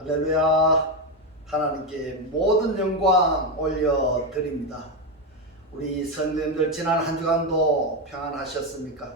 할렐루야. 하나님께 모든 영광 올려드립니다. 우리 성도님들 지난 한 주간도 평안하셨습니까?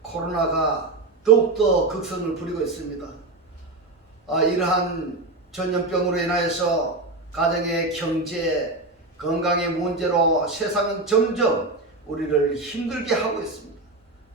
코로나가 더욱더 극성을 부리고 있습니다. 이러한 전염병으로 인하여서 가정의 경제, 건강의 문제로 세상은 점점 우리를 힘들게 하고 있습니다.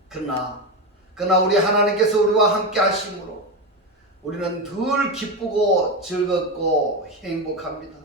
그러나 우리 하나님께서 우리와 함께 하심으로 우리는 늘 기쁘고 즐겁고 행복합니다.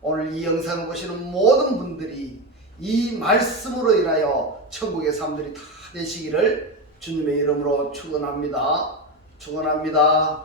오늘 이 영상을 보시는 모든 분들이 이 말씀으로 인하여 천국의 사람들이 다 되시기를 주님의 이름으로 축원합니다. 축원합니다.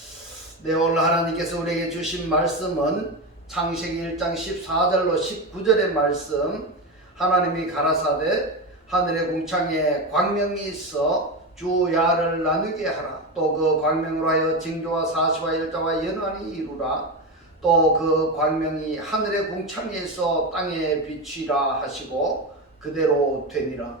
네, 오늘 하나님께서 우리에게 주신 말씀은 창세기 1장 14절로 19절의 말씀. 하나님이 가라사대 하늘의 궁창에 광명이 있어 주야를 나누게 하라. 또 그 광명으로 하여 징조와 사시와 일자와 연환이 이루라. 또 그 광명이 하늘의 궁창에 있어 땅에 비치라 하시고 그대로 되니라.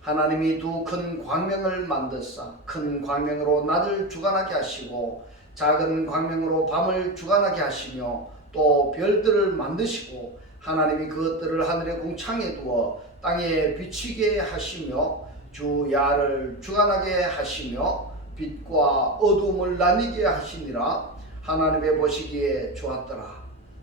하나님이 두 큰 광명을 만드사 큰 광명으로 낮을 주관하게 하시고 작은 광명으로 밤을 주관하게 하시며 또 별들을 만드시고 하나님이 그것들을 하늘의 궁창에 두어 땅에 비치게 하시며 주야를 주관하게 하시며 빛과 어두움을 나뉘게 하시니라. 하나님의 보시기에 좋았더라.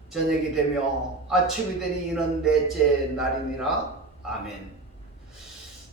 저녁이 되며 아침이 되니 이는 넷째 날이니라. 아멘.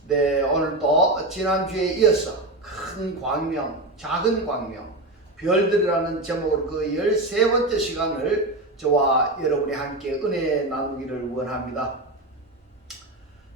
네, 오늘도 지난주에 이어서 큰 광명, 작은 광명, 별들이라는 제목으로 그 13번째 시간을 저와 여러분이 함께 은혜 나누기를 원합니다.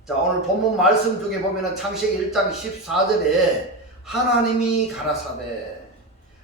자, 오늘 본문 말씀 중에 보면은 창세기 1장 14절에 하나님이 가라사대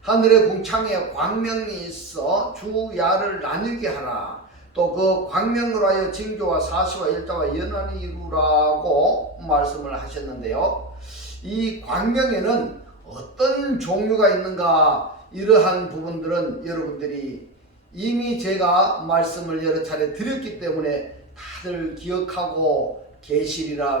하늘의 궁창에 광명이 있어 주야를 나누게 하라. 또 그 광명으로 하여 징조와 사시와 일자와 연환이 이루라고 말씀을 하셨는데요. 이 광명에는 어떤 종류가 있는가, 이러한 부분들은 여러분들이 이미 제가 말씀을 여러 차례 드렸기 때문에 다들 기억하고 계시리라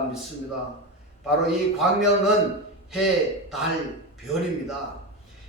믿습니다. 바로 이 광명은 해, 달, 별입니다.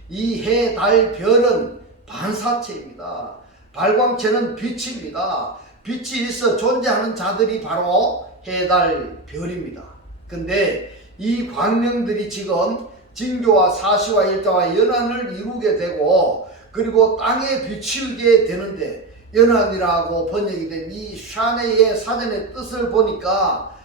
이 해, 달, 별은 반사체입니다. 발광체는 빛입니다. 빛이 있어 존재하는 자들이 바로 해, 달, 별입니다. 근데 이 광명들이 지금 징조와 사시와 일자와 연환을 이루게 되고 그리고 땅에 비추게 되는데, 연환이라고 번역이 된 이 샤네의 사전의 뜻을 보니까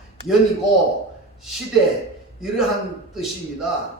연이고 시대, 이러한 뜻입니다.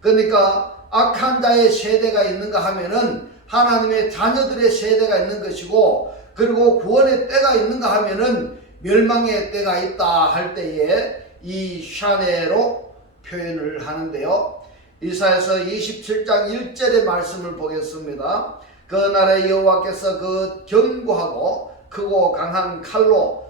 그러니까 악한 자의 세대가 있는가 하면은 하나님의 자녀들의 세대가 있는 것이고, 그리고 구원의 때가 있는가 하면은 멸망의 때가 있다 할 때에 이 샤네로 표현을 하는데요. 이사야서 27장 1절의 말씀을 보겠습니다. 그 나라의 여호와께서 그 견고하고 크고 강한 칼로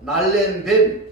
날랜 뱀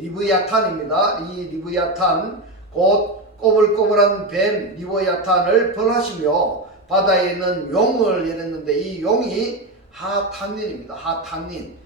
리브야탄입니다. 이 리브야탄 곧 꼬불꼬불한 뱀 리브야탄을 벌하시며 바다에 있는 용을 이랬는데, 이 용이 하탄닌입니다. 하탄닌.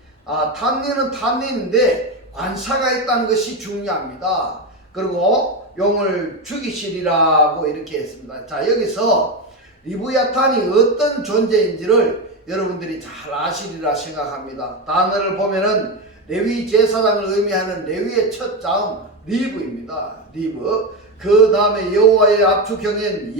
탄닌은 탄닌인데 관사가 있다는 것이 중요합니다. 그리고 용을 죽이시리라고 이렇게 했습니다. 자, 여기서 리브야탄이 어떤 존재인지를 여러분들이 잘 아시리라 생각합니다. 단어를 보면은 레위 제사장을 의미하는 레위의 첫 자음 리브입니다. 리브. 그 다음에 여호와의 압축형인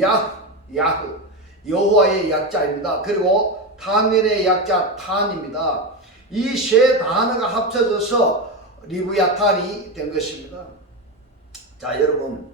야흐, 여호와의 약자입니다. 그리고 탄닌의 약자 탄입니다. 이 세 단어가 합쳐져서 리브야탄이 된 것입니다. 자, 여러분,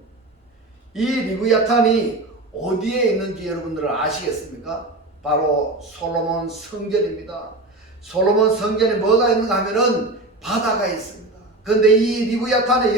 이 리브야탄이 어디에 있는지 여러분들은 아시겠습니까? 바로 솔로몬 성전입니다. 솔로몬 성전에 뭐가 있는가 하면은 바다가 있습니다. 그런데 이 리브야탄의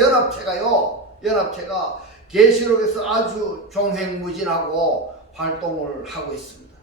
연합체가 계시록에서 아주 종횡무진하고 활동을 하고 있습니다.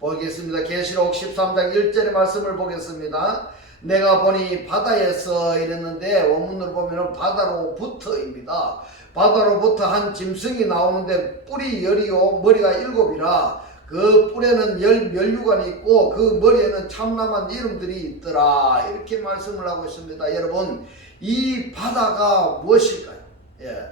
보겠습니다. 계시록 13장 1절의 말씀을 보겠습니다. 내가 보니 바다에서 이랬는데 원문으로 보면 바다로부터입니다. 바다로부터 한 짐승이 나오는데 뿔이 10이요 머리가 7이라 그 뿔에는 10면류관이 있고 그 머리에는 참남한 이름들이 있더라. 이렇게 말씀을 하고 있습니다. 여러분, 이 바다가 무엇일까요?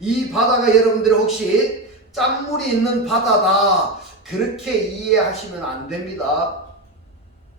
이 바다가 여러분들이 혹시 짠물이 있는 바다다, 그렇게 이해하시면 안 됩니다.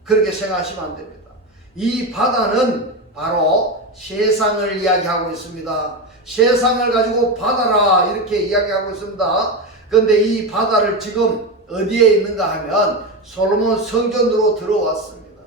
그렇게 생각하시면 안 됩니다. 이 바다는 바로 세상을 이야기하고 있습니다. 세상을 가지고 바다라 이렇게 이야기하고 있습니다. 그런데 이 바다를 지금 어디에 있는가 하면 솔로몬 성전으로 들어왔습니다.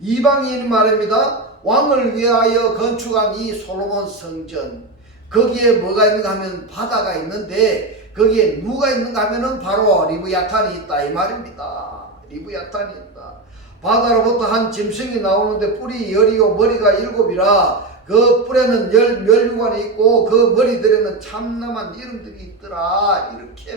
이방인이 말입니다. 왕을 위하여 건축한 이 솔로몬 성전, 거기에 뭐가 있는가 하면 바다가 있는데 거기에 누가 있는가 하면은 바로 리브야탄이 있다 이 말입니다. 리브야탄이 있다. 바다로부터 한 짐승이 나오는데 뿔이 10이요 머리가 7이라 그 뿔에는 멸류관이 있고 그 머리들에는 참남한 이름들이 있더라, 이렇게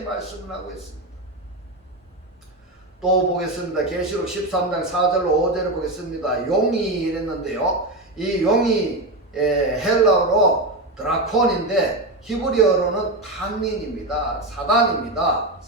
말씀을 하고 있습니다. 또 보겠습니다. 계시록 13장 4절로 5절을 보겠습니다. 용이 이랬는데요, 이 용이 헬라어로 드라콘인데 히브리어로는 탄닌입니다. 사단입니다.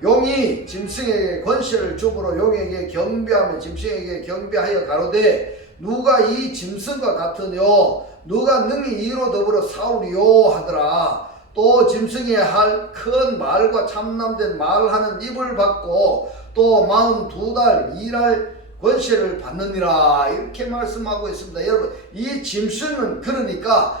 용이 짐승에게 권세를 주므로 용에게 경배하며 짐승에게 경배하여 가로되 누가 이 짐승과 같으뇨, 누가 능히 이로 더불어 싸우리요 하더라. 또 짐승이 할 큰 말과 참남된 말하는 입을 받고 또 42달 일할 권세를 받느니라, 이렇게 말씀하고 있습니다. 여러분, 이 짐승은 그러니까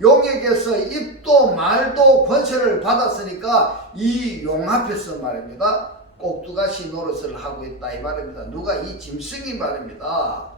용에게서 입도 말도 권세를 받았으니까 이 용 앞에서 말입니다, 꼭두가시 노릇을 하고 있다 이 말입니다. 누가? 이 짐승이 말입니다.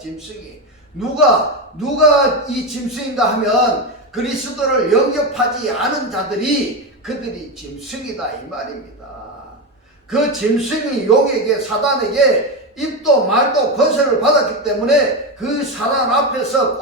짐승이 누가 이 짐승인가 하면 그리스도를 영접하지 않은 자들이, 그들이 짐승이다 이 말입니다. 그 짐승이 용에게, 사단에게 입도 말도 권세를 받았기 때문에 그 사단 앞에서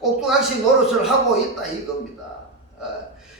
꼭두가시 노릇을 하고 있다 이겁니다.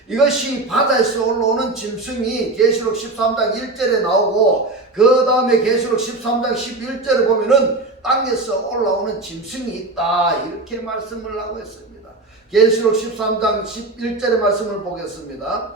이것이 바다에서 올라오는 짐승이 계시록 13장 1절에 나오고, 그 다음에 계시록 13장 11절에 보면은 땅에서 올라오는 짐승이 있다, 이렇게 말씀을 하고 있습니다. 계시록 13장 11절의 말씀을 보겠습니다.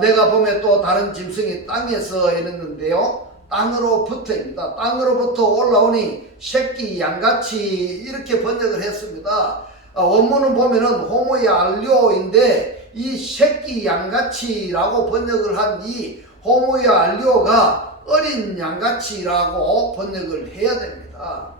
내가 보면 또 다른 짐승이 땅에서 이랬는데요, 땅으로부터입니다. 땅으로부터 올라오니 새끼 양같이, 이렇게 번역을 했습니다. 원문은 보면은 호모이알리오인데 이 새끼 양같이라고 번역을 한 이 호모이알리오가 어린 양같이라고 번역을 해야 됩니다.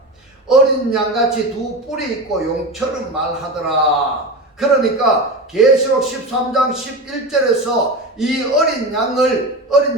어린 양같이 두 뿔이 있고 용처럼 말하더라. 그러니까 계시록 13장 11절에서 이 어린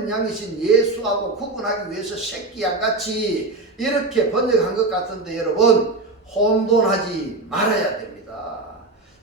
양이신 예수하고 구분하기 위해서 새끼 양같이 이렇게 번역한 것 같은데, 여러분 혼돈하지 말아야 됩니다.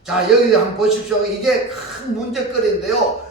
자, 여기 한번 보십시오. 이게 큰 문제거리인데요.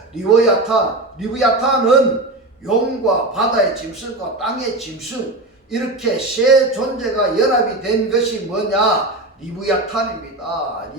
리브야탄은 용과 바다의 짐승과 땅의 짐승, 이렇게 세 존재가 연합이 된 것이 뭐냐? 리브야탄입니다.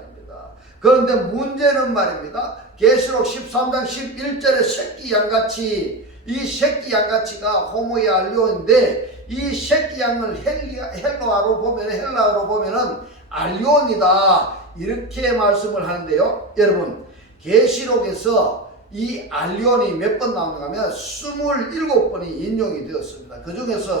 그런데 문제는 말입니다, 계시록 13장 11절에 새끼 양같이, 이 새끼 양같이가 호모이알리오인데 이 새끼 양을 헬라어로 보면은 알리온이다, 이렇게 말씀을 하는데요. 여러분, 계시록에서 이 알리온이 몇 번 나오는가 하면 27번이 인용이 되었습니다. 그 중에서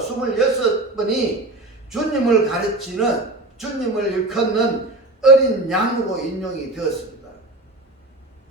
26번이 주님을 가르치는, 주님을 일컫는 어린 양으로 인용이 되었습니다.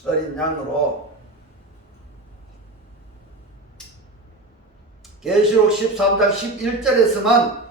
어린 양으로. 계시록 13장 11절에서만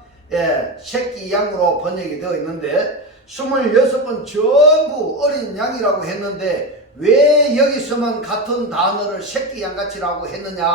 새끼 양으로 번역이 되어 있는데 26번 전부 어린 양이라고 했는데 왜 여기서만 같은 단어를 새끼 양같이라고 했느냐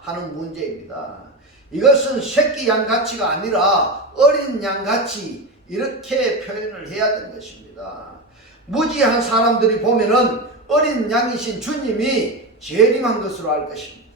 하는 문제입니다. 이것은 새끼 양같이가 아니라 어린 양같이, 이렇게 표현을 해야 되는 것입니다. 무지한 사람들이 보면은 어린 양이신 주님이 재림한 것으로 알 것입니다.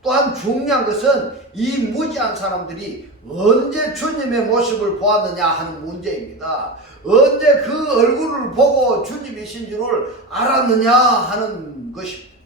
또한 중요한 것은 이 무지한 사람들이 언제 주님의 모습을 보았느냐 하는 문제입니다. 언제 그 얼굴을 보고 주님이신 줄을 알았느냐 하는 것입니다.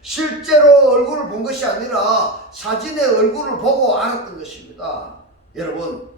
실제로 얼굴을 본 것이 아니라 사진의 얼굴을 보고 알았던 것입니다. 여러분,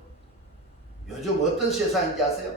요즘 어떤 세상인지 아세요?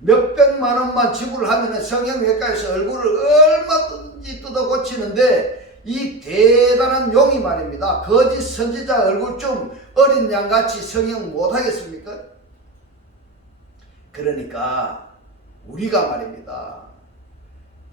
몇백만 원만 지불하면 성형외과에서 얼굴을 얼마든지 뜯어 고치는데 이 대단한 용이 말입니다, 거짓 선지자 얼굴 좀 어린 양같이 성형 못하겠습니까? 그러니까 우리가 말입니다,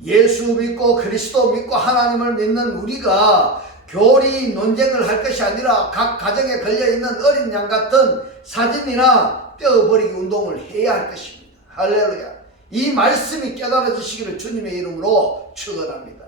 예수 믿고 그리스도 믿고 하나님을 믿는 우리가 교리 논쟁을 할 것이 아니라 각 가정에 걸려있는 어린 양 같은 사진이나 떼어버리기 운동을 해야 할 것입니다. 할렐루야. 이 말씀이 깨달아지시기를 주님의 이름으로 축원합니다.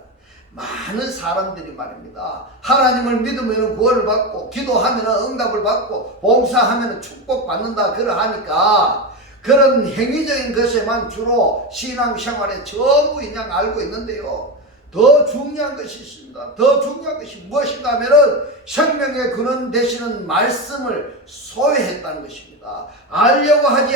많은 사람들이 말입니다. 하나님을 믿으면 구원을 받고 기도하면 응답을 받고 봉사하면 축복받는다 그러하니까 그런 행위적인 것에만 주로 신앙생활에 전부 그냥 알고 있는데요. 더 중요한 것이 있습니다. 더 중요한 것이 무엇인가 하면은 생명의 근원 되시는 말씀을 소외했다는 것입니다. 알려고 하지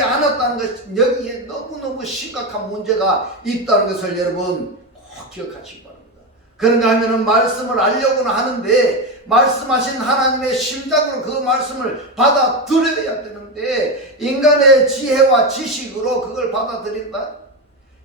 않았다는 것, 여기에 너무너무 심각한 문제가 있다는 것을 여러분 꼭 기억하시기 바랍니다. 그런가 하면은 말씀을 알려고는 하는데 말씀하신 하나님의 심장으로 그 말씀을 받아들여야 되는데 인간의 지혜와 지식으로 그걸 받아들인다?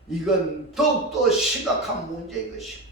이건 더욱더 심각한 문제인 것입니다.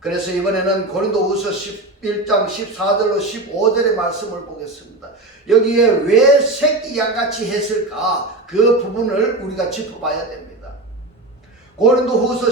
그래서 이번에는 고린도후서 11장 14절로 15절의 말씀을 보겠습니다. 여기에 왜 새끼 양같이 했을까? 그 부분을 우리가 짚어봐야 됩니다. 고린도후서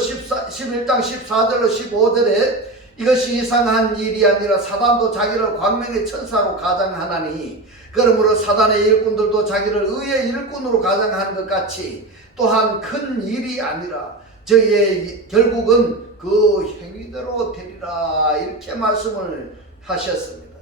11장 14절로 15절에 이것이 이상한 일이 아니라 사단도 자기를 광명의 천사로 가장하나니 그러므로 사단의 일꾼들도 자기를 의의 일꾼으로 가장하는 것 같이 또한 큰 일이 아니라 저희의 결국은 그 행위대로 되리라 이렇게 말씀을 하셨습니다.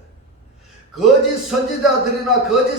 거짓 선지자들이나 거짓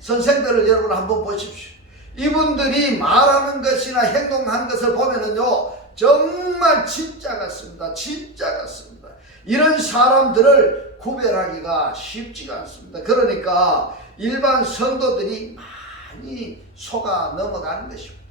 선생들을 여러분 한번 보십시오. 이분들이 말하는 것이나 행동하는 것을 보면은요 정말 진짜 같습니다. 진짜 같습니다. 이런 사람들을 구별하기가 쉽지가 않습니다. 그러니까 일반 성도들이 많이 속아 넘어가는 것입니다.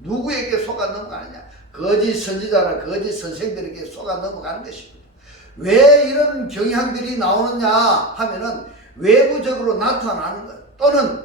누구에게 속아 넘어가느냐? 거짓 선지자나 거짓 선생들에게 속아 넘어가는 것입니다. 왜 이런 경향들이 나오느냐 하면은 외부적으로 나타나는 것 또는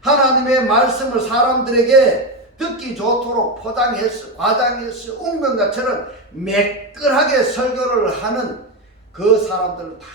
하나님의 말씀을 사람들에게 듣기 좋도록 포장해서 과장해서 웅변가처럼 매끌하게 설교를 하는 그 사람들을 다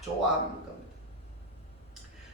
좋아하는 겁니다.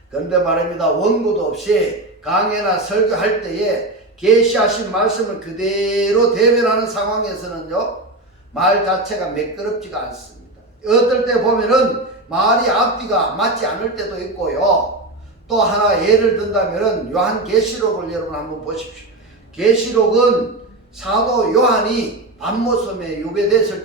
그런데 말입니다. 원고도 없이 강해나 설교할 때에 계시하신 말씀을 그대로 대변하는 상황에서는요 말 자체가 매끄럽지가 않습니다. 어떨 때 보면은 말이 앞뒤가 맞지 않을 때도 있고요. 또 하나 예를 든다면은 요한계시록을 여러분 한번 보십시오. 계시록은 사도 요한이 밤모섬에 유배됐을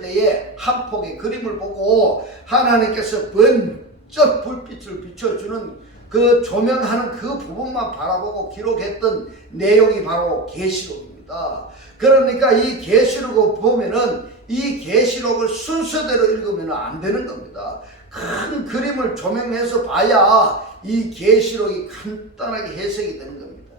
때에 한 폭의 그림을 보고 하나님께서 번쩍 불빛을 비춰주는 그 조명하는 그 부분만 바라보고 기록했던 내용이 바로 계시록입니다. 그러니까 이 계시록을 보면은 이 계시록을 순서대로 읽으면 안 되는 겁니다. 큰 그림을 조명해서 봐야 이 계시록이 간단하게 해석이 되는 겁니다.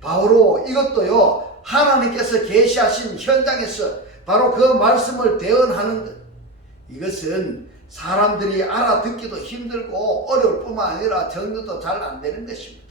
바로 이것도요 하나님께서 계시하신 현장에서 바로 그 말씀을 대언하는 것, 이것은 사람들이 알아듣기도 힘들고 어려울 뿐만 아니라 정리도 잘 안 되는 것입니다.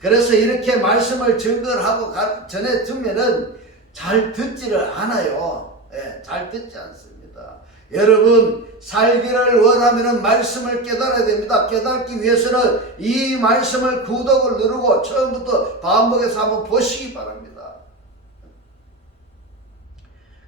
그래서 이렇게 말씀을 증거를 하고 전해주면은 잘 듣지를 않아요. 잘 듣지 않습니다. 여러분 살기를 원하면 말씀을 깨달아야 됩니다. 깨닫기 위해서는 이 말씀을 구독을 누르고 처음부터 반복해서 한번 보시기 바랍니다.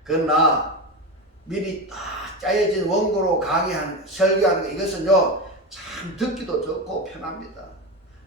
그러나 미리 딱 짜여진 원고로 강의하는 설교하는 거 이것은요 참 듣기도 좋고 편합니다.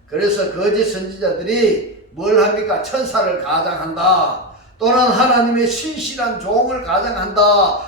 그래서 거짓 선지자들이 뭘 합니까? 천사를 가장한다 또는 하나님의 신실한 종을 가장한다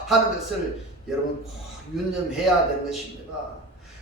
하는 것을 여러분 꼭 유념해야 되는 것입니다.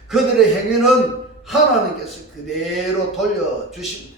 그들의 행위는 하나님께서 그대로 돌려주십니다.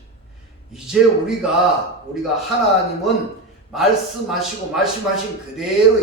이제 우리가 하나님은 말씀하시고 말씀하신 그대로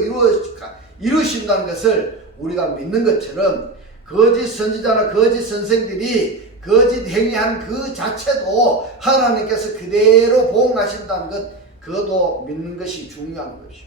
이루신다는 것을 우리가 믿는 것처럼 거짓 선지자나 거짓 선생들이 거짓 행위하는 그 자체도 하나님께서 그대로 보응하신다는 것, 그것도 믿는 것이 중요한 것이죠.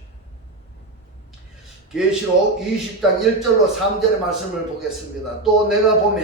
계시록 20장 1절로 3절의 말씀을 보겠습니다. 또 내가 보매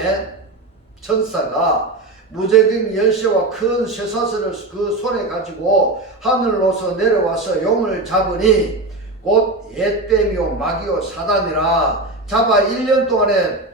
천사가 무적인 열쇠와 큰 쇠사슬을 그 손에 가지고 하늘로서 내려와서 용을 잡으니 곧 옛뱀이요 마귀요 사단이라 잡아 1년 동안에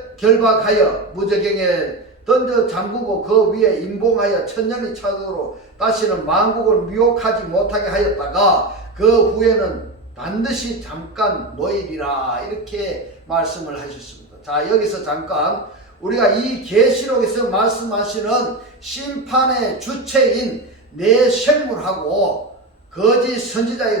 결박하여 무저갱에 던져 잠그고 그 위에 임봉하여 천년이 차도록 다시는 만국을 미혹하지 못하게 하였다가 그 후에는 반드시 잠깐 노일이라 이렇게 말씀을 하셨습니다. 자, 여기서 잠깐 우리가 이 계시록에서 말씀하시는 심판의 주체인 내 생물하고 거짓 선지자의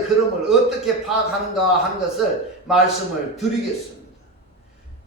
흐름을 어떻게 파악하는가 하는 것을 말씀을 드리겠습니다.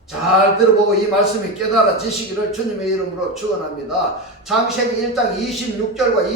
잘 들어보고 이 말씀이 깨달아지시기를 주님의 이름으로 축원합니다. 창세기 1장 26절과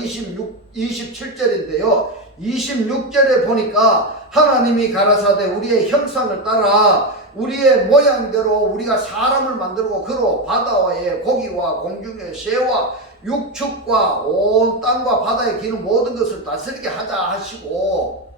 27절인데요. 26절에 보니까 하나님이 가라사대 우리의 형상을 따라 우리의 모양대로 우리가 사람을 만들고 그로 바다와의 고기와 공중의 새와 육축과 온 땅과 바다에 기는 모든 것을 다스리게 하자 하시고,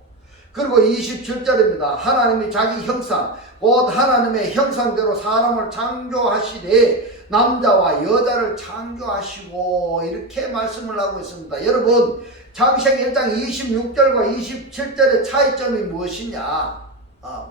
그리고 27절입니다. 하나님이 자기 형상 곧 하나님의 형상대로 사람을 창조하시되 남자와 여자를 창조하시고 이렇게 말씀을 하고 있습니다. 여러분, 창세기 1장 26절과 27절의 차이점이 무엇이냐?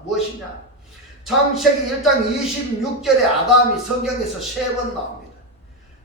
무엇이냐? 창세기 1장 26절에 아담이 성경에서 3번 나옵니다.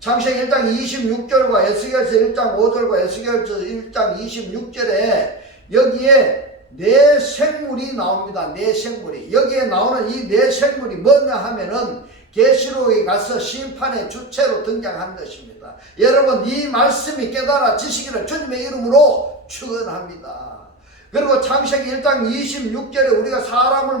창세기 1장 26절과 에스겔서 1장 5절과 에스겔서 1장 26절에 여기에 네 생물이 나옵니다. 네 생물이. 여기에 나오는 이 네 생물이 뭐냐 하면은 계시록에 가서 심판의 주체로 등장한 것입니다. 여러분, 이 말씀이 깨달아지시기를 주님의 이름으로 축원합니다. 그리고 창세기 1장 26절에 우리가 사람을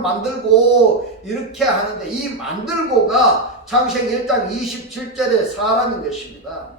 만들고 이렇게 하는데, 이 만들고가 창세기 1장 27절에 사람인 것입니다.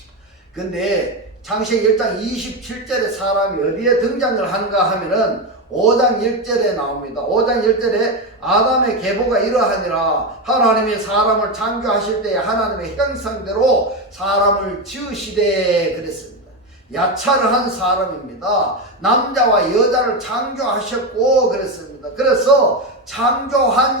근데 창세기 1장 27절에 사람이 어디에 등장을 하는가 하면은 5장 1절에 나옵니다. 5장 1절에 아담의 계보가 이러하니라. 하나님이 사람을 창조하실 때에 하나님의 형상대로 사람을 지으시되 그랬습니다. 야차를 한 사람입니다. 남자와 여자를 창조하셨고 그랬습니다. 그래서 창조한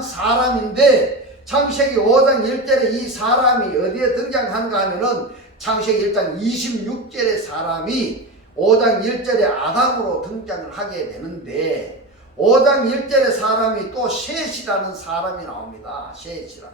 사람인데 창세기 5장 1절에 이 사람이 어디에 등장하는가 하면은 창세기 1장 26절의 사람이 5장 1절에 아담으로 등장을 하게 되는데, 5장 1절의 사람이 또 셋이라는 사람이 나옵니다. 셋이라는 사람.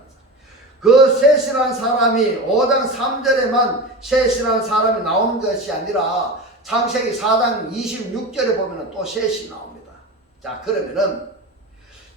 그 셋이라는 사람이 5장 3절에만 셋이라는 사람이 나오는 것이 아니라 창세기 4장 26절에 보면 또 셋이 나옵니다. 자, 그러면은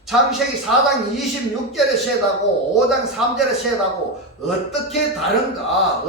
창세기 4장 26절에 셋하고 5장 3절에 셋하고 어떻게 다른가?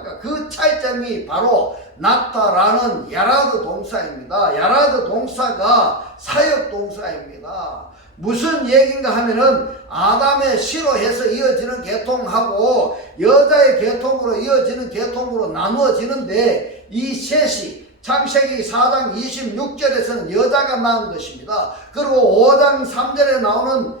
그 차이점이 바로 나타라는 야라드 동사입니다. 야라드 동사가 사역 동사입니다. 무슨 얘기인가 하면은 아담의 씨로해서 이어지는 계통하고 여자의 계통으로 이어지는 계통으로 나누어지는데, 이 셋이 창세기 4장 26절에서는 여자가 낳은 것입니다. 그리고 5장 3절에 나오는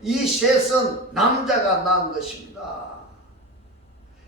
이 셋은 남자가 낳은 것입니다.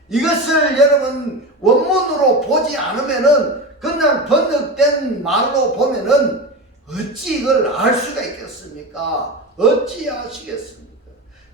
이것을 여러분 원문으로 보지 않으면은 그냥 번역된 말로 보면은 어찌 이걸 알 수가 있겠습니까? 어찌 아시겠습니까?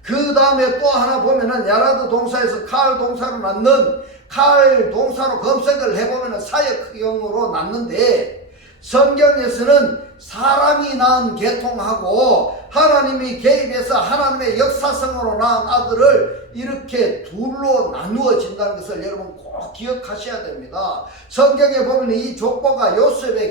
그 다음에 또 하나 보면은 야라드 동사에서 칼 동사로 낳는, 칼 동사로 검색을 해보면 사역형으로 낳는데, 성경에서는 사람이 낳은 계통하고 하나님이 개입해서 하나님의 역사성으로 낳은 아들을 이렇게 둘로 나누어진다는 것을 여러분 꼭 기억하셔야 됩니다. 성경에 보면 이 족보가 요셉의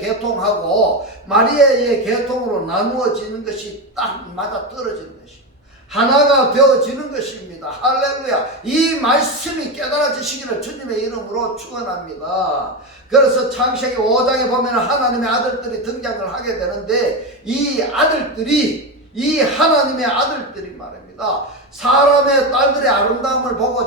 계통하고 마리아의 계통으로 나누어지는 것이 딱 맞아 떨어지는 것입니다. 하나가 되어지는 것입니다. 할렐루야. 이 말씀이 깨달아지시기를 주님의 이름으로 축원합니다. 그래서 창세기 5장에 보면 하나님의 아들들이 등장을 하게 되는데, 이 아들들이, 이 하나님의 아들들이 말입니다. 사람의 딸들의 아름다움을 보고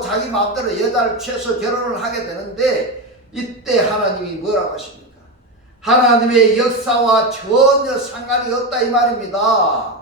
자기 마음대로 여자를 취해서 결혼을 하게 되는데, 이때 하나님이 뭐라고 하십니까? 하나님의 역사와 전혀 상관이 없다 이 말입니다.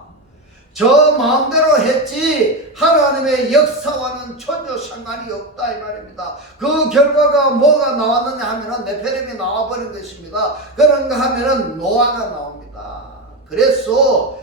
저 마음대로 했지 하나님의 역사와는 전혀 상관이 없다 이 말입니다. 그 결과가 뭐가 나왔느냐 하면은 네페림이 나와버린 것입니다. 그런가 하면은 노아가 나옵니다. 그래서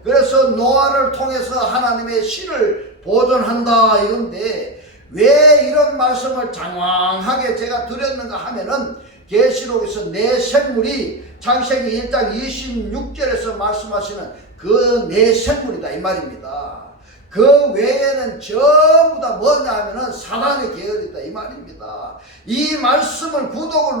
노아를 통해서 하나님의 씨를 보존한다 이건데, 왜 이런 말씀을 장황하게 제가 드렸는가 하면은 계시록에서 네 생물이 창세기 1장 26절에서 말씀하시는 그 네 생물이다 이 말입니다. 그 외에는 전부 다 뭐냐 하면은 사단의 계열이다 이 말입니다. 이 말씀을 구독을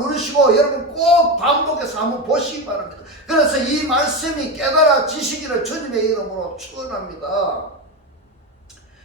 누르시고 여러분 꼭 반복해서 한번 보시기 바랍니다. 그래서 이 말씀이 깨달아지시기를 주님의 이름으로 축원합니다.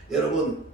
여러분,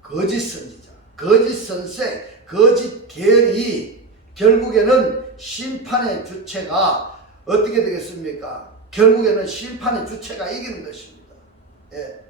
거짓 선지자, 거짓 선생, 거짓 계열이 결국에는 심판의 주체가 어떻게 되겠습니까? 결국에는 심판의 주체가 이기는 것입니다. 예.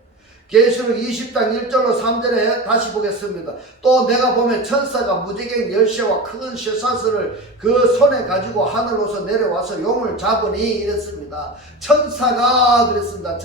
계시록 20장 1절로 3절에 다시 보겠습니다. 또 내가 보면 천사가 무지개 열쇠와 큰 쇠사슬을 그 손에 가지고 하늘로서 내려와서 용을 잡으니 이랬습니다. 천사가 그랬습니다.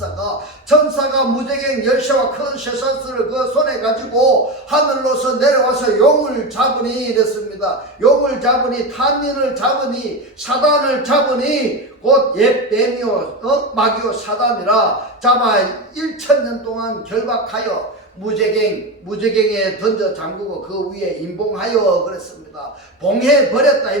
천사가 무지개 열쇠와 큰 쇠사슬을 그 손에 가지고 하늘로서 내려와서 용을 잡으니 이랬습니다. 용을 잡으니 탄닌을 잡으니 사단을 잡으니 곧 옛 뱀이요 마귀요 사단이라 잡아 1000년 동안 결박하여 무저갱에 던져 잠그고 그 위에 임봉하여 그랬습니다. 봉해버렸다 이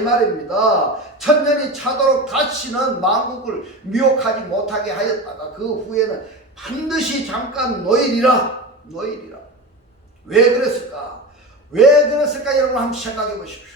말입니다. 1000년이 차도록 다시는 만국을 미혹하지 못하게 하였다가 그 후에는 반드시 잠깐 노일이라. 왜 그랬을까? 여러분 한번 생각해 보십시오.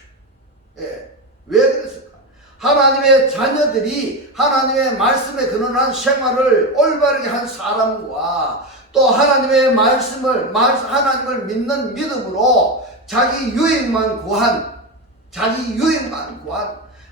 예, 왜 그랬을까? 하나님의 자녀들이 하나님의 말씀에 근원한 생활을 올바르게 한 사람과 또 하나님의 하나님을 믿는 믿음으로 자기 유익만 구한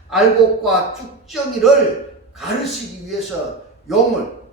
알곡과 쭉정이를 가르치기 위해서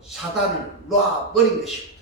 사단을 놓아버린 것입니다.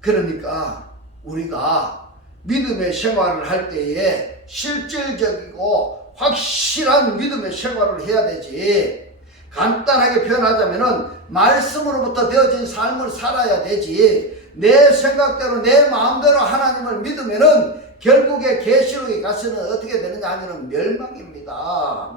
그러니까 우리가 믿음의 생활을 할 때에 실질적이고 확실한 믿음의 생활을 해야 되지. 간단하게 표현하자면은 말씀으로부터 되어진 삶을 살아야 되지. 내 생각대로 내 마음대로 하나님을 믿으면은 결국에 계시록에 가서는 어떻게 되느냐 하면은 멸망입니다.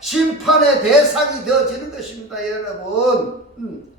심판의 대상이 되어지는 것입니다, 여러분.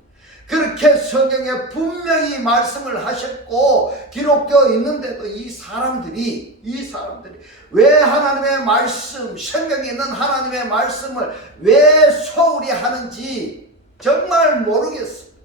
그렇게 성경에 분명히 말씀을 하셨고 기록되어 있는데도 이 사람들이 왜 하나님의 말씀, 성경에 있는 하나님의 말씀을 왜 소홀히 하는지 정말 모르겠습니다.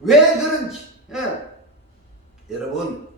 왜 그런지. 여러분,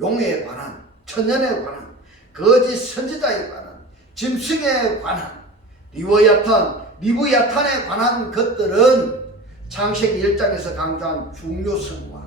용에 관한, 천년에 관한, 거짓 선지자에 관한, 짐승에 관한, 리브야탄에 관한 것들은 창세기 1장에서 강조한 중요성과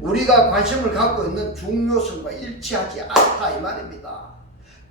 우리가 관심을 갖고 있는 중요성과 일치하지 않다 이 말입니다.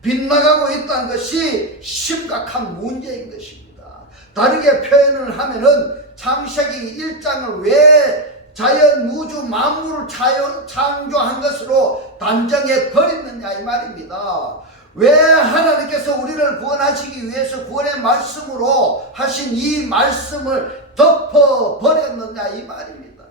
빗나가고 있다는 것이 심각한 문제인 것입니다. 다르게 표현을 하면은 창세기 1장을 왜 자연 우주 만물을 창조한 것으로 단정해 버렸느냐 이 말입니다. 왜 하나님께서 우리를 구원하시기 위해서 구원의 말씀으로 하신 이 말씀을 덮어버렸느냐 이 말입니다.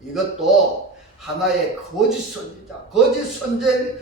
이것도 하나의 거짓 선지자, 거짓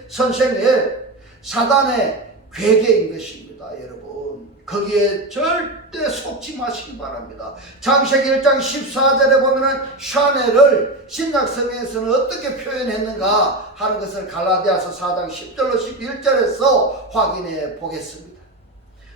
선생의 사단의 괴계인 것입니다. 여러분, 거기에 절대 속지 마시기 바랍니다. 창세기 1장 14절에 보면은 샤넬을 신약성경에서는 어떻게 표현했는가 하는 것을 갈라디아서 4장 10절로 11절에서 확인해 보겠습니다.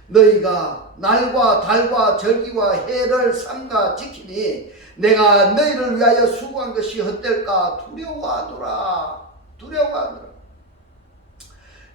너희가 날과 달과 절기와 해를 삼가 지키니 내가 너희를 위하여 수고한 것이 헛될까 두려워하노라.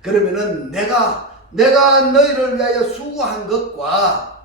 그러면은 내가 너희를 위하여 수고한 것과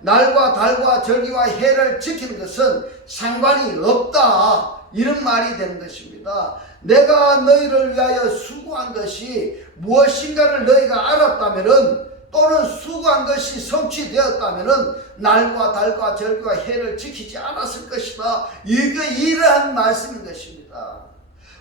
날과 달과 절기와 해를 지키는 것은 상관이 없다. 이런 말이 되는 것입니다. 내가 너희를 위하여 수고한 것이 무엇인가를 너희가 알았다면은 또는 수고한 것이 성취되었다면은 날과 달과 절기와 해를 지키지 않았을 것이다. 이러한 말씀인 것입니다.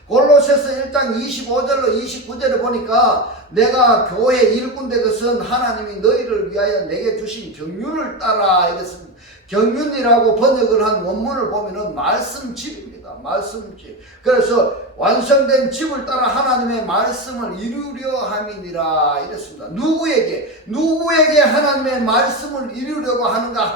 골로새서 1장 25절로 29절에 보니까 내가 교회 일꾼된 것은 하나님이 너희를 위하여 내게 주신 경륜을 따라 이랬습니다. 경륜이라고 번역을 한 원문을 보면은 말씀집입니다. 말씀집. 그래서 완성된 집을 따라 하나님의 말씀을 이루려 함이니라 이랬습니다. 누구에게 하나님의 말씀을 이루려고 하는가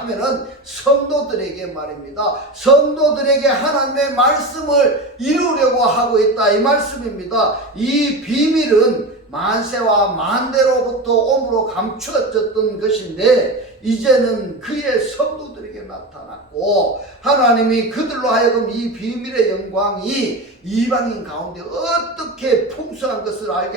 하면은 성도들에게 말입니다. 성도들에게 하나님의 말씀을 이루려고 하고 있다 이 말씀입니다. 이 비밀은 만세와 만대로부터 오므로 감추어졌던 것인데 이제는 그의 성도들에게 나타났고 하나님이 그들로 하여금 이 비밀의 영광이 이방인 가운데 어떻게 풍성한 것을 알게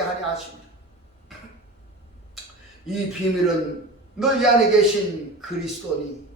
하려 하십니다. 이 비밀은 너희 안에 계신 그리스도니,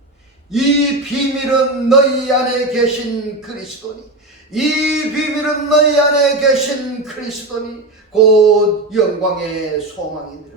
이 비밀은 너희 안에 계신 그리스도니, 이 비밀은 너희 안에 계신 그리스도니 곧 영광의 소망이니라.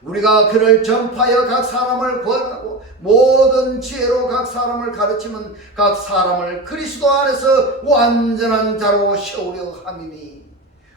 우리가 그를 전파하여 각 사람을 구원하고 모든 지혜로 각 사람을 가르치면 각 사람을 그리스도 안에서 완전한 자로 세우려 함이니,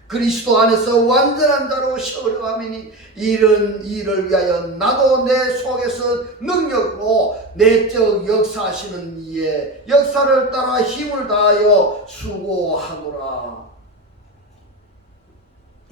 그리스도 안에서 완전한 자로 세우려 함이니 이런 일을 위하여 나도 내 속에서 능력으로 내적 역사하시는 이의 역사를 따라 힘을 다하여 수고하노라.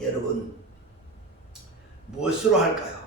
여러분, 무엇으로 할까요?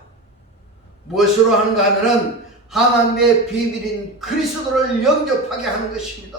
무엇으로 하는가 하면은 하나님의 비밀인 그리스도를 영접하게 하는 것입니다.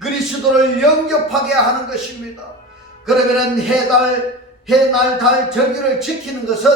그리스도를 영접하게 하는 것입니다. 그러면은 해날 달 절기를 지키는 것은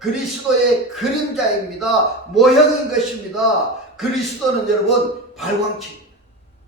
그리스도의 그림자입니다. 모형인 것입니다. 그리스도는 여러분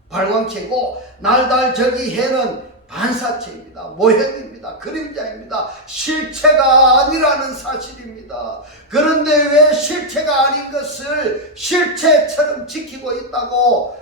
발광체고 날 달 절기 해는 반사체입니다. 모형입니다. 그림자입니다. 실체가 아니라는 사실입니다. 그런데 왜 실체가 아닌 것을 실체처럼 지키고 있다고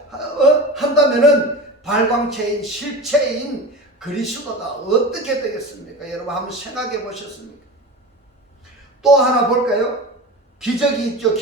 한다면은 발광체인 실체인 그리스도가 어떻게 되겠습니까? 여러분 한번 생각해 보셨습니까? 또 하나 볼까요? 기적이 있죠.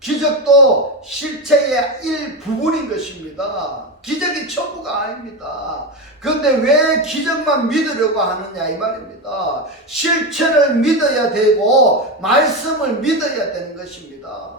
기적도 실체의 일부분인 것입니다. 기적이 전부가 아닙니다. 그런데 왜 기적만 믿으려고 하느냐 이 말입니다. 실체를 믿어야 되고 말씀을 믿어야 되는 것입니다.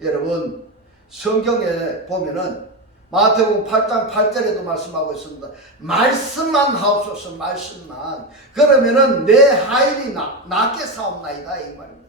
여러분, 성경에 보면은 마태복음 8장 8절에도 말씀하고 있습니다. 말씀만 하옵소서, 말씀만. 그러면은 내 하인이 낫게 사옵나이다 이 말입니다.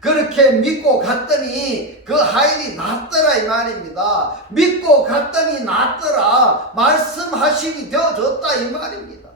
그렇게 믿고 갔더니 그 하인이 낫더라 이 말입니다. 믿고 갔더니 낫더라, 말씀하심이 되어졌다 이 말입니다.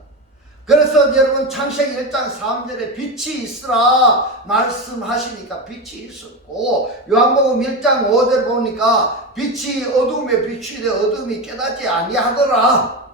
그래서 여러분 창세기 1장 3절에 빛이 있으라 말씀하시니까 빛이 있었고, 요한복음 1장 5절 보니까 빛이 어둠에 비추되 어둠이 깨닫지 아니하더라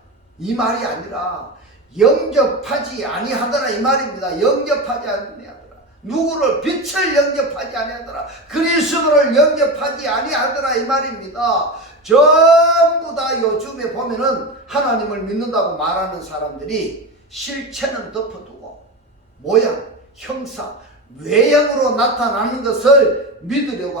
이 말이 아니라 영접하지 아니하더라 이 말입니다. 영접하지 아니하더라. 누구를? 빛을 영접하지 아니하더라. 그리스도를 영접하지 아니하더라 이 말입니다. 전부 다 요즘에 보면은 하나님을 믿는다고 말하는 사람들이 실체는 덮어두고 모양, 형사, 외형으로 나타나는 것을 믿으려고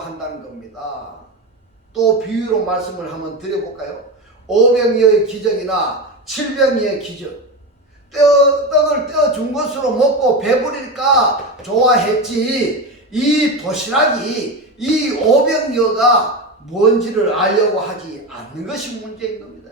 한다는 겁니다. 또 비유로 말씀을 한번 드려볼까요? 오병이어의 기적이나 칠병이의 기적. 떡을 떼어준 것으로 먹고 배부르니까 좋아했지, 이 도시락이 이 오병이어가 뭔지를 알려고 하지 않는 것이 문제인 겁니다.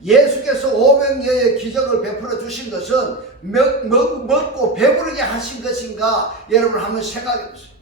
예수께서 오병이어의 기적을 베풀어 주신 것은 먹고 배부르게 하신 것인가 여러분 한번 생각해 보세요.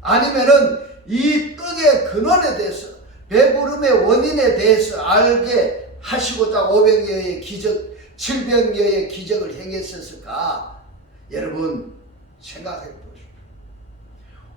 아니면은 이 떡의 근원에 대해서, 배부름의 원인에 대해서 알게 하시고자 오병이어의 기적, 칠병이어의 기적을 행했었을까? 여러분 생각해 보십시오.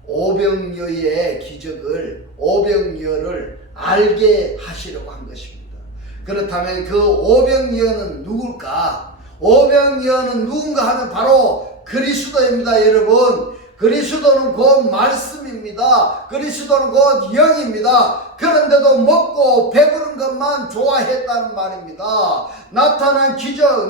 오병이어의 기적을, 오병이어를 알게 하시려고 한 것입니다. 그렇다면 그 오병이어는 누굴까? 오병이어는 누군가 하면 바로 그리스도입니다. 여러분, 그리스도는 곧 말씀입니다. 그리스도는 곧 영입니다. 그런데도 먹고 배부른 것만 좋아했다는 말입니다. 나타난 기적,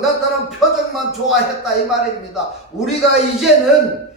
나타난 표적만 좋아했다 이 말입니다. 우리가 이제는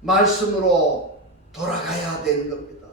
말씀으로 돌아가야 되는 겁니다.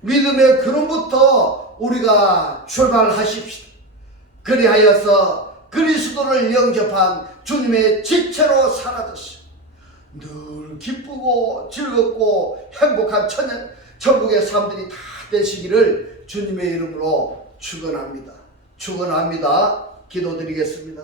믿음의 근원부터 우리가 출발하십시다. 그리하여서 그리스도를 영접한 주님의 지체로 사라졌어요. 늘 기쁘고 즐겁고 행복한 천국의 삶들이 다 되시기를 주님의 이름으로 축원합니다. 기도드리겠습니다.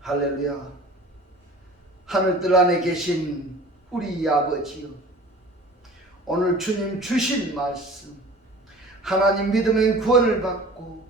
할렐루야. 하늘들 안에 계신 우리 아버지요, 오늘 주님 주신 말씀, 하나님 믿음의 구원을 받고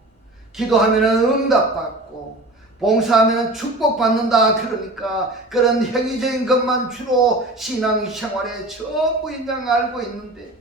기도하면 응답받고 봉사하면 축복받는다. 그러니까 그런 행위적인 것만 주로 신앙생활에 전부인 양 알고 있는데,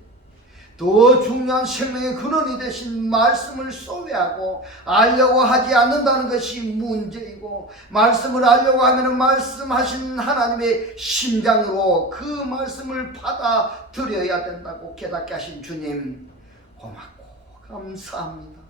더 중요한 생명의 근원이 되신 말씀을 소외하고 알려고 하지 않는다는 것이 문제이고, 말씀을 알려고 하면 말씀하신 하나님의 심장으로 그 말씀을 받아들여야 된다고 깨닫게 하신 주님 고맙고 감사합니다.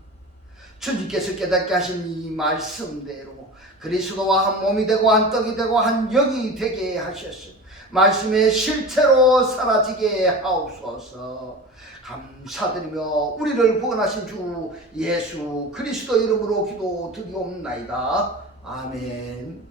주님께서 깨닫게 하신 이 말씀대로 그리스도와 한 몸이 되고 한 떡이 되고 한 영이 되게 하셨으니 말씀의 실체로 사라지게 하옵소서. 감사드리며 우리를 구원하신 주 예수 그리스도 이름으로 기도드리옵나이다. 아멘.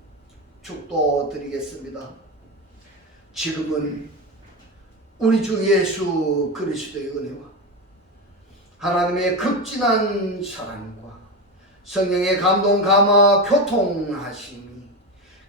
축도 드리겠습니다. 지금은 우리 주 예수 그리스도의 은혜와 하나님의 극진한 사랑과 성령의 감동 감화 교통하심이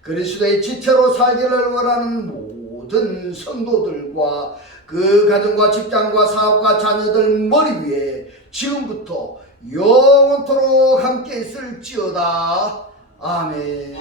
그리스도의 지체로 살기를 원하는 모든 성도들과 그 가정과 직장과 사업과 자녀들 머리 위에 지금부터 영원토록 함께 있을지어다. 아멘.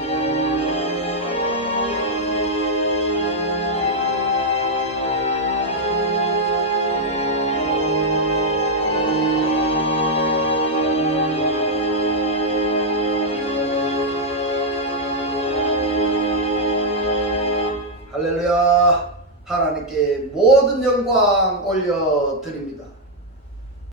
할렐루야. 하나님께 모든 영광 올려드립니다.